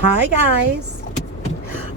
Hi guys,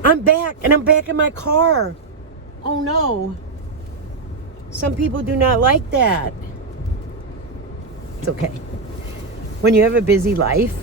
I'm back and I'm back in my car. Oh no, some people do not like that. It's okay. When you have a busy life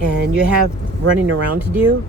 and you have running around to do,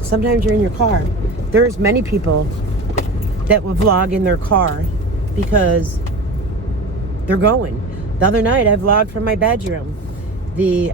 sometimes you're in your car. There's many people that will vlog in their car because they're going. The other night I vlogged from my bedroom. The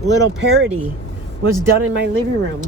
little parody was done in my living room.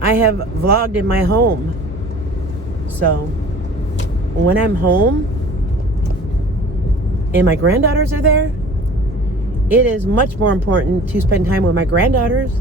I have vlogged in my home. So when I'm home and my granddaughters are there, it is much more important to spend time with my granddaughters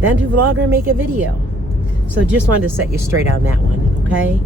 than to vlog or make a video. So just wanted to set you straight on that one, okay?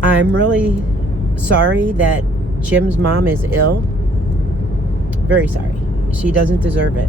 I'm really sorry that Jim's mom is ill. Very sorry. She doesn't deserve it.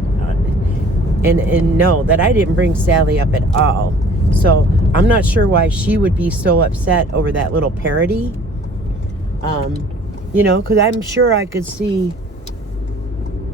And no, that I didn't bring Sally up at all. So I'm not sure why she would be so upset over that little parody. You know, because I'm sure I could see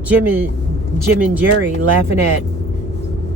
Jim and Jerry laughing at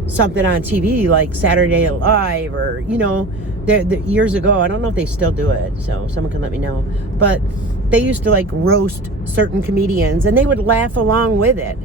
something on TV like Saturday Night Live, or, you know, years ago. I don't know if they still do it, so someone can let me know. But they used to like roast certain comedians and they would laugh along with it.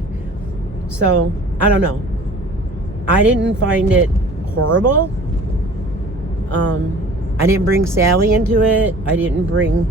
So I don't know. I didn't find it horrible. I didn't bring Sally into it. I didn't bring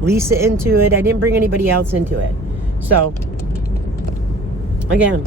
Lisa into it. I didn't bring anybody else into it. So again,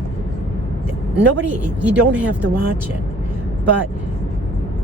you don't have to watch it, but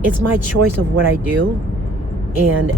it's my choice of what I do, and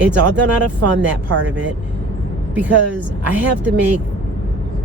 it's all done out of fun, that part of it, because I have to make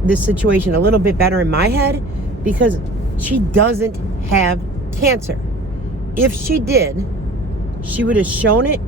this situation a little bit better in my head, because she doesn't have cancer. If she did, she would have shown it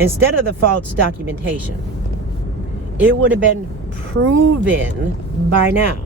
instead of the false documentation. It would have been proven by now.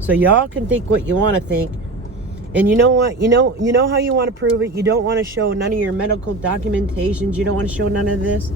So y'all can think what you want to think. And you know what? You know how you want to prove it. You don't want to show none of your medical documentations. You don't want to show none of this.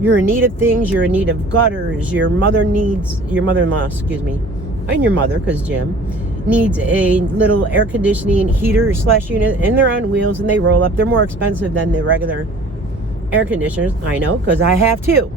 You're in need of things. You're in need of gutters. Your mother-in-law, excuse me, and your mother, because Jim needs a little air conditioning heater / unit, and they're on wheels and they roll up. They're more expensive than the regular air conditioners. I know, because I have two.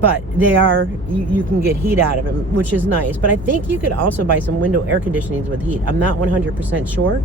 But they are, you can get heat out of them, which is nice. But I think you could also buy some window air conditionings with heat. I'm not 100% sure.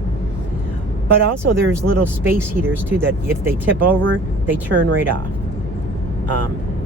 But also there's little space heaters too that if they tip over, they turn right off.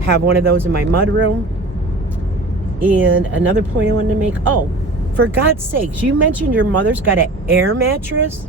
Have one of those in my mudroom. And another point I wanted to make, oh, for God's sakes, you mentioned your mother's got an air mattress.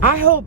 I hope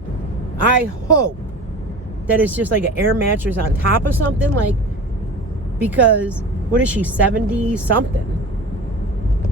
that it's just like an air mattress on top of something, like, because what is she, 70 something?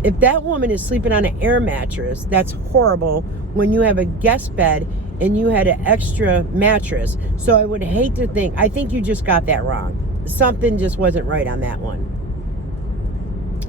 If that woman is sleeping on an air mattress, that's horrible when you have a guest bed and you had an extra mattress. So I would hate to think, I think you just got that wrong. Something just wasn't right on that one.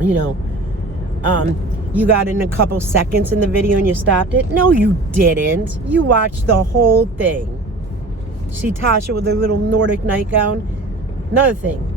You know, you got in a couple seconds in the video and you stopped it. No, you didn't. You watched the whole thing. See Tasha with her little Nordic nightgown. Another thing.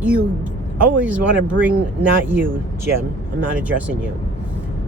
You always want to bring, not you, Jim, I'm not addressing you.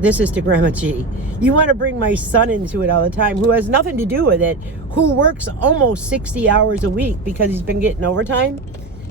This is to Grandma G. You want to bring my son into it all the time, who has nothing to do with it, who works almost 60 hours a week because he's been getting overtime.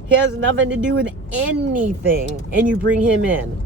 He has nothing to do with anything, and you bring him in.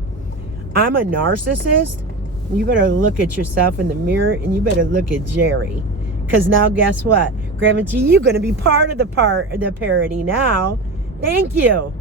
I'm a narcissist. You better look at yourself in the mirror, and you better look at Jerry. Because now guess what? Grandma G, you're going to be part of the parody now. Thank you.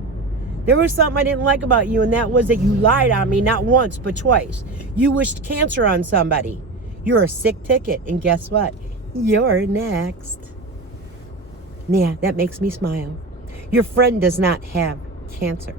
There was something I didn't like about you, and that was that you lied on me, not once, but twice. You wished cancer on somebody. You're a sick ticket, and guess what? You're next. Yeah, that makes me smile. Your friend does not have cancer.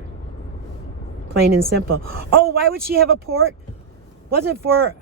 Plain and simple. Oh, why would she have a port? Wasn't for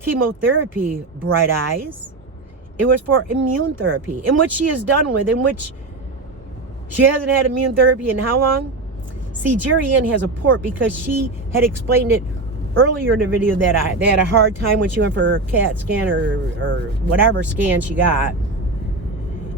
chemotherapy, bright eyes. It was for immune therapy, in which she is done with, in which she hasn't had immune therapy in how long? See, Jerry Ann has a port because she had explained it earlier in the video that they had a hard time when she went for her CAT scan or whatever scan she got.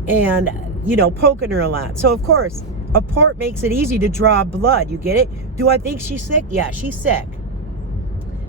And, you know, poking her a lot. So, of course, A port makes it easy to draw blood. You get it? Do I think she's sick? Yeah, she's sick.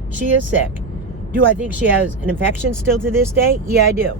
She is sick. Do I think she has an infection still to this day? Yeah, I do.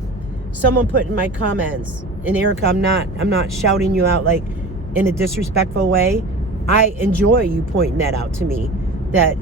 Someone put in my comments, and Erica, I'm not shouting you out like in a disrespectful way. I enjoy you pointing that out to me, that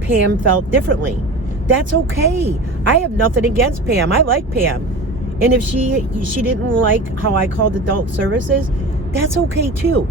Pam felt differently. That's okay. I have nothing against Pam. I like Pam. And if she didn't like how I called adult services, that's okay too.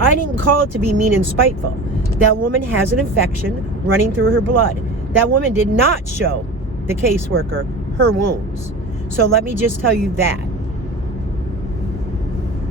I didn't call it to be mean and spiteful. That woman has an infection running through her blood. That woman did not show the caseworker her wounds. So let me just tell you that.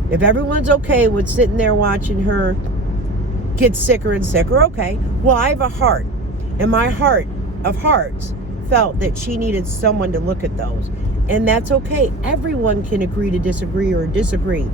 If everyone's okay with sitting there watching her get sicker and sicker, okay. Well, I have a heart, and my heart of hearts felt that she needed someone to look at those. And that's okay. Everyone can agree to disagree or disagree.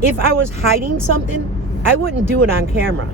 If I was hiding something, I wouldn't do it on camera.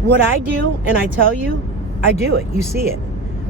What I do, and I tell you, I do it. You see it.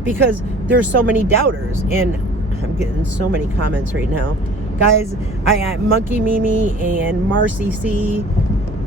Because there's so many doubters, and I'm getting so many comments right now. Guys, I Monkey Mimi and Marcy C,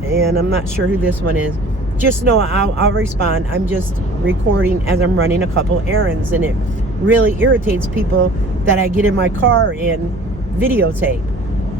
and I'm not sure who this one is. Just know I'll respond. I'm just recording as I'm running a couple errands, and it really irritates people that I get in my car and videotape.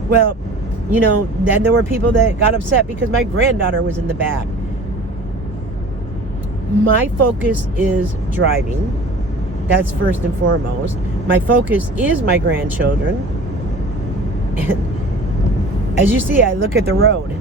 Well, you know, then there were people that got upset because my granddaughter was in the back. My focus is driving. That's first and foremost. My focus is my grandchildren. And as you see, I look at the road.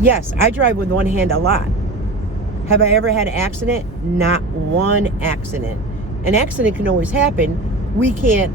Yes, I drive with one hand a lot. Have I ever had an accident? Not one accident. An accident can always happen. We can't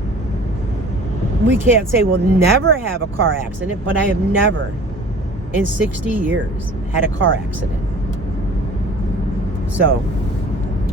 say we'll never have a car accident, but I have never in 60 years had a car accident. So,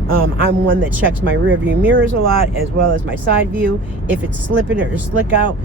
I'm one that checks my rear view mirrors a lot, as well as my side view. If it's slipping or slick out,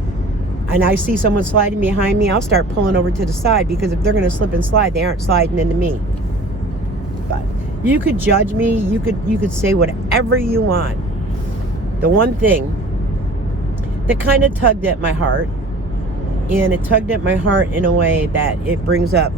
and I see someone sliding behind me, I'll start pulling over to the side, because if they're going to slip and slide, they aren't sliding into me. But you could judge me, you could say whatever you want. The one thing that kind of tugged at my heart, and it tugged at my heart in a way that it brings up,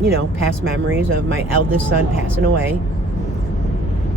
you know, past memories of my eldest son passing away,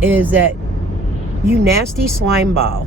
is that you nasty slime ball,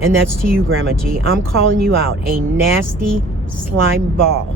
and that's to you, Grandma G, I'm calling you out, a nasty slime ball.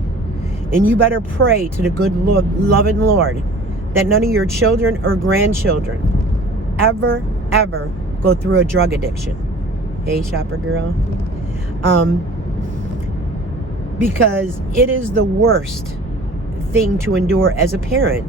And you better pray to the good loving Lord that none of your children or grandchildren ever go through a drug addiction. Hey, shopper girl. Because it is the worst thing to endure as a parent.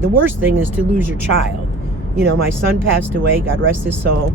The worst thing is to lose your child. You know, my son passed away, God rest his soul.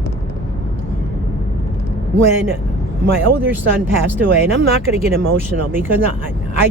When my older son passed away, and I'm not going to get emotional, because I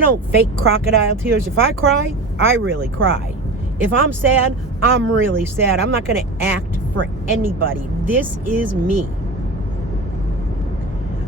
don't fake crocodile tears. If I cry, I really cry. If I'm sad, I'm really sad. I'm not going to act for anybody. This is me.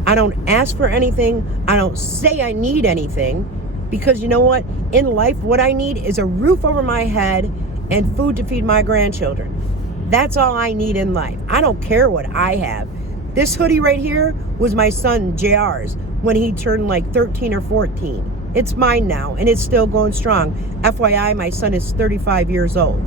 I don't ask for anything. I don't say I need anything, because you know what? In life, what I need is a roof over my head and food to feed my grandchildren. That's all I need in life. I don't care what I have. This hoodie right here was my son JR's when he turned like 13 or 14. It's mine now, and it's still going strong. FYI, my son is 35 years old.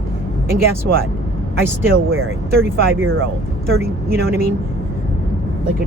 And guess what? I still wear it. 35-year-old. 30, you know what I mean? Like a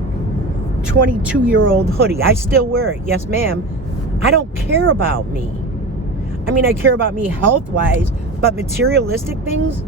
22-year-old hoodie. I still wear it. Yes, ma'am. I don't care about me. I mean, I care about me health-wise, but materialistic things,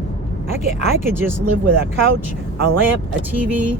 I could just live with a couch, a lamp, a TV.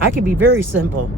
I could be very simple.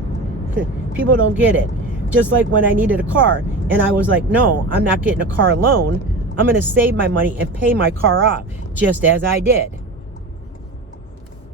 People don't get it. Just like when I needed a car, and I was like, no, I'm not getting a car loan. I'm going to save my money and pay my car off, just as I did.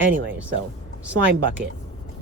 Anyway, so slime bucket,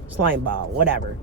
slime ball, whatever.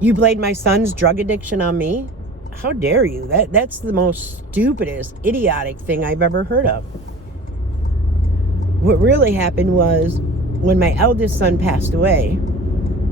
You blamed my son's drug addiction on me? How dare you? That's the most stupidest, idiotic thing I've ever heard of. What really happened was when my eldest son passed away,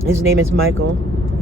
his name is Michael.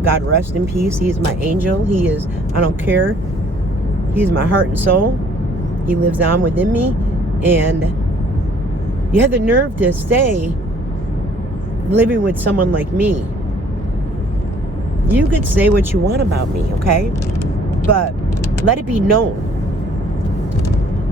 God rest in peace. He is my angel. He is, I don't care. He's my heart and soul. He lives on within me. And you have the nerve to stay living with someone like me. You could say what you want about me, okay? But let it be known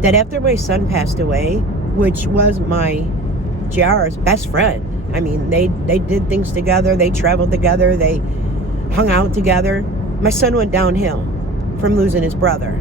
that after my son passed away, which was my JR's best friend, I mean, they did things together, they traveled together, they hung out together. My son went downhill from losing his brother.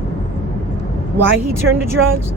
Why he turned to drugs?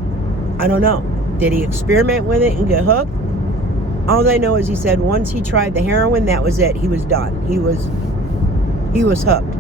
I don't know. Did he experiment with it and get hooked? All I know is he said once he tried the heroin, that was it. He was done. He was hooked.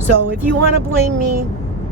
So if you want to blame me,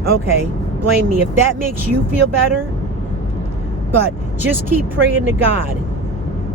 okay, blame me. If that makes you feel better, but just keep praying to God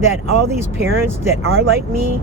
that all these parents that are like me,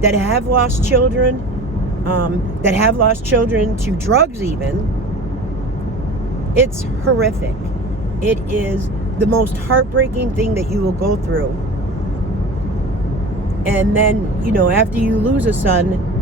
that have lost children, that have lost children to drugs even, it's horrific. It is the most heartbreaking thing that you will go through. And then, you know, after you lose a son,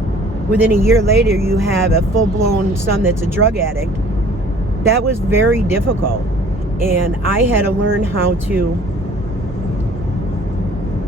within a year later, you have a full-blown son that's a drug addict. That was very difficult. And I had to learn how to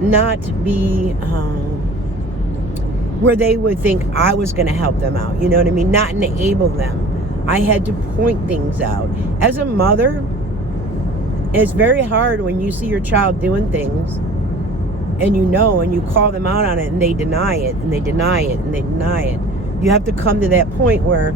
not be where they would think I was going to help them out. You know what I mean? Not enable them. I had to point things out. As a mother, it's very hard when you see your child doing things and you know, and you call them out on it and they deny it and they deny it and they deny it. You have to come to that point where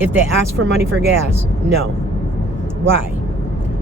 if they ask for money for gas, no. Why?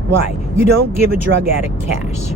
Why? You don't give a drug addict cash.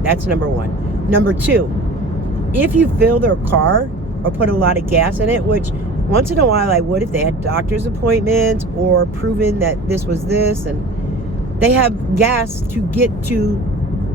That's number one. Number two, if you fill their car or put a lot of gas in it, which once in a while I would if they had doctor's appointments or proven that this was this, and they have gas to get to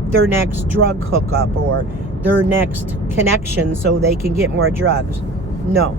their next drug hookup or their next connection so they can get more drugs. No.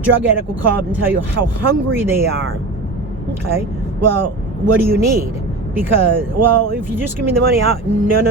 Drug addict will call up and tell you how hungry they are. Okay. Well, what do you need? Because, well, if you just give me the money out, no.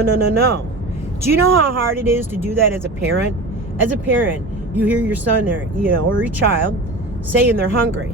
Do you know how hard it is to do that as a parent? As a parent, you hear your son or, you know, or your child saying they're hungry.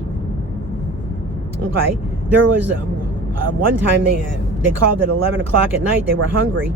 Okay. There was one time they called at 11 o'clock at night. They were hungry.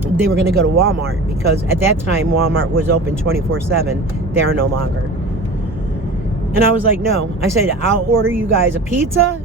They were going to go to Walmart because at that time Walmart was open 24/7. They are no longer. And I was like, no. I said, I'll order you guys a pizza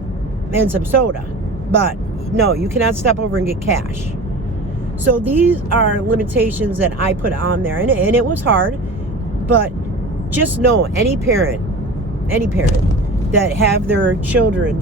and some soda. But no, you cannot step over and get cash. So these are limitations that I put on there. And it was hard. But just know, any parent that have their children,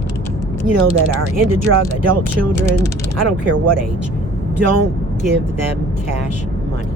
you know, that are into adult children, I don't care what age, don't give them cash money.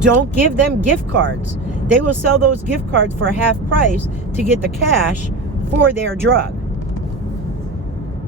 Don't give them gift cards. They will sell those gift cards for half price to get the cash for their drug.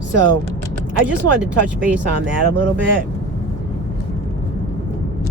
So I just wanted to touch base on that a little bit.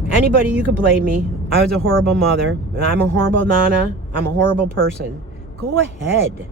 Anybody, you can blame me. I was a horrible mother. I'm a horrible nana. I'm a horrible person. Go ahead.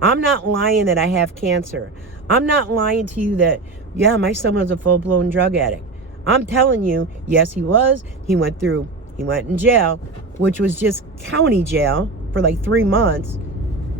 I'm not lying that I have cancer. I'm not lying to you that, yeah, my son was a full-blown drug addict. I'm telling you, yes, he was. He went in jail, which was just county jail for like 3 months.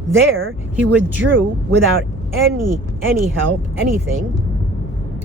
There, he withdrew without any help, anything,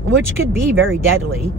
which could be very deadly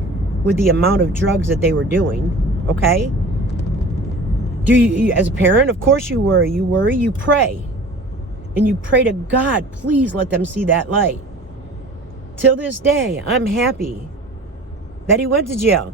with the amount of drugs that they were doing, okay? Do you, as a parent, of course you worry. You worry, you pray. And you pray to God, please let them see that light. Till this day, I'm happy that he went to jail,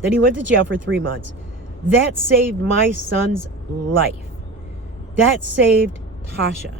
for 3 months. That saved my son's life. That saved Tasha.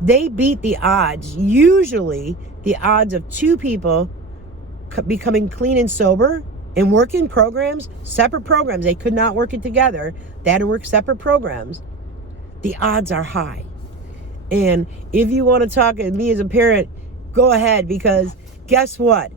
They beat the odds, usually the odds of two people becoming clean and sober and working programs, separate programs. They could not work it together. They had to work separate programs. The odds are high. And if you want to talk to me as a parent, go ahead, because guess what?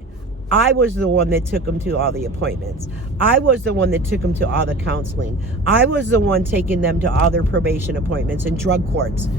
I was the one that took them to all the appointments. I was the one that took them to all the counseling. I was the one taking them to all their probation appointments and drug courts.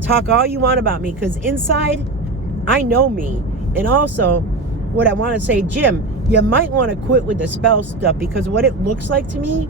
Talk all you want about me, because inside, I know me. And also, what I want to say, Jim, you might want to quit with the spell stuff, because what it looks like to me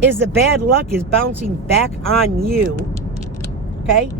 is the bad luck is bouncing back on you. Okay?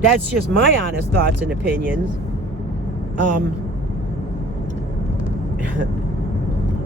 That's just my honest thoughts and opinions.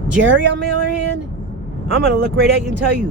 Jerry, on the other hand, I'm going to look right at you and tell you,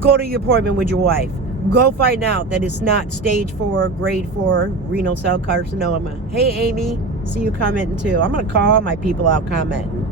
go to your appointment with your wife. Go find out that it's not stage 4, grade 4 renal cell carcinoma. Hey, Amy, see you commenting too. I'm going to call my people out commenting.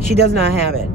She does not have it.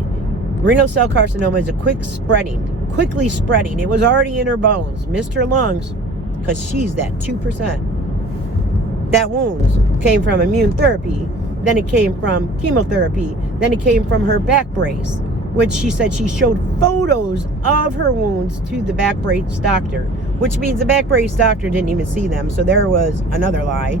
Renal cell carcinoma is a quickly spreading. It was already in her bones, missed her lungs, because she's that 2%. That wounds came from immune therapy, then it came from chemotherapy, then it came from her back brace, which she said she showed photos of her wounds to the back brace doctor, which means the back brace doctor didn't even see them, so there was another lie.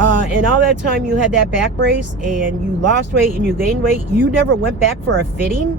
And all that time you had that back brace and you lost weight and you gained weight, you never went back for a fitting?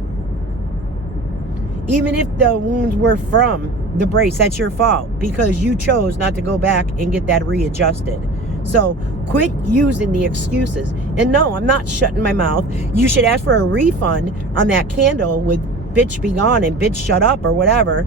Even if the wounds were from the brace, that's your fault because you chose not to go back and get that readjusted. So quit using the excuses. And no, I'm not shutting my mouth. You should ask for a refund on that candle with bitch be gone and bitch shut up or whatever,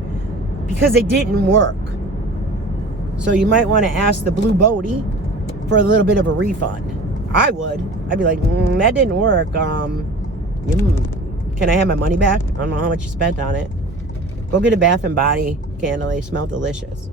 because it didn't work. So you might want to ask the Blue Bodie for a little bit of a refund. I would. I'd be like, that didn't work. Can I have my money back? I don't know how much you spent on it. Go get a Bath and Body candle. They smell delicious.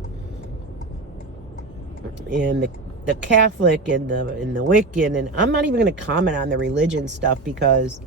And the Catholic and the Wiccan, and I'm not even going to comment on the religion stuff because,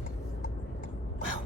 well,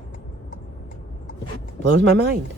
blows my mind.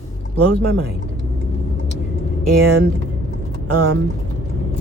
And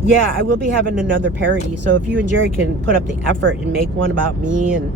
yeah, I will be having another parody. So if you and Jerry can put up the effort and make one about me and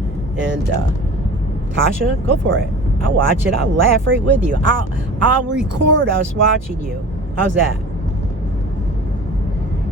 Tasha, go for it. I'll watch it. I'll laugh right with you. I'll record us watching you. How's that?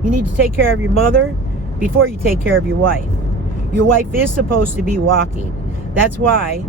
You need to take care of your mother before you take care of your wife. Your wife is supposed to be walking. That's why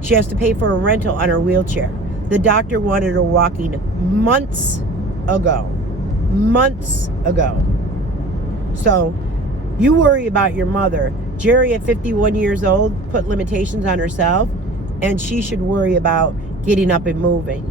she has to pay for a rental on her wheelchair. The doctor wanted her walking months ago. So you worry about your mother. Jerry at 51 years old put limitations on herself, and she should worry about getting up and moving.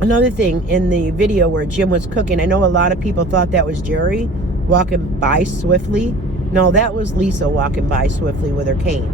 Another thing, in the video where Jim was cooking, I know a lot of people thought that was Jerry walking by swiftly. No, that was Lisa walking by swiftly with her cane.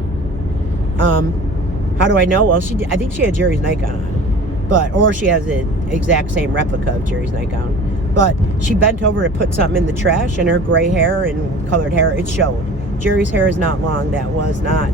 How do I know? Well, I think she had Jerry's nightgown on, or she has the exact same replica of Jerry's nightgown. But she bent over to put something in the trash, and her gray hair and colored hair, it showed. Jerry's hair is not long. That was not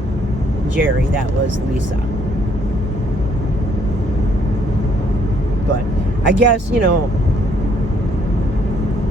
Jerry. That was Lisa. But I guess,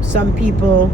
some people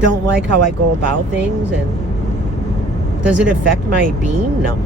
don't like how I go about things. And does it affect my being? No.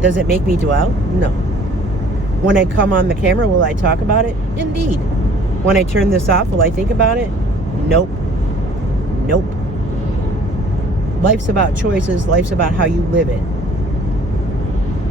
Does it make me dwell? No. When I come on the camera, will I talk about it? Indeed. When I turn this off, will I think about it? Nope. Life's about choices. Life's about how you live it.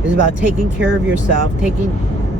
It's about taking care of yourself,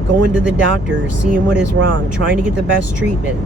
going to the doctor, seeing what is wrong, trying to get the best treatment.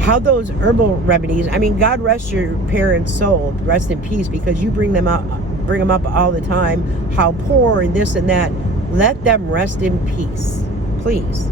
How those herbal remedies, God rest your parents' soul, rest in peace, because you bring them up all the time, how poor and this and that. Let them rest in peace, please.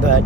But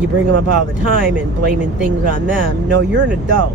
you bring them up all the time and blaming things on them. No, you're an adult.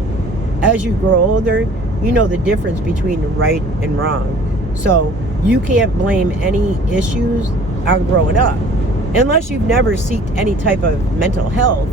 As you grow older, you know the difference between right and wrong. So you can't blame any issues on growing up. Unless you've never sought any type of mental health.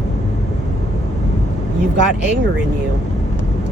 You've got anger in you.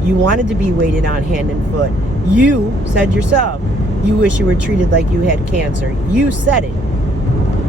You wanted to be waited on hand and foot. You said yourself, you wish you were treated like you had cancer. You said it.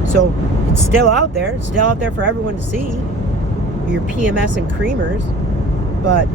So it's still out there. It's still out there for everyone to see. Your PMS and creamers. But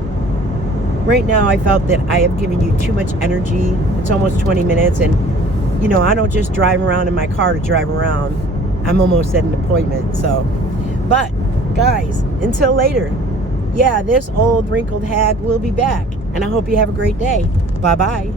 right now I felt that I have given you too much energy. It's almost 20 minutes. And, I don't just drive around in my car to drive around. I'm almost at an appointment. So, but guys, until later. Yeah, this old wrinkled hag will be back. And I hope you have a great day. Bye-bye.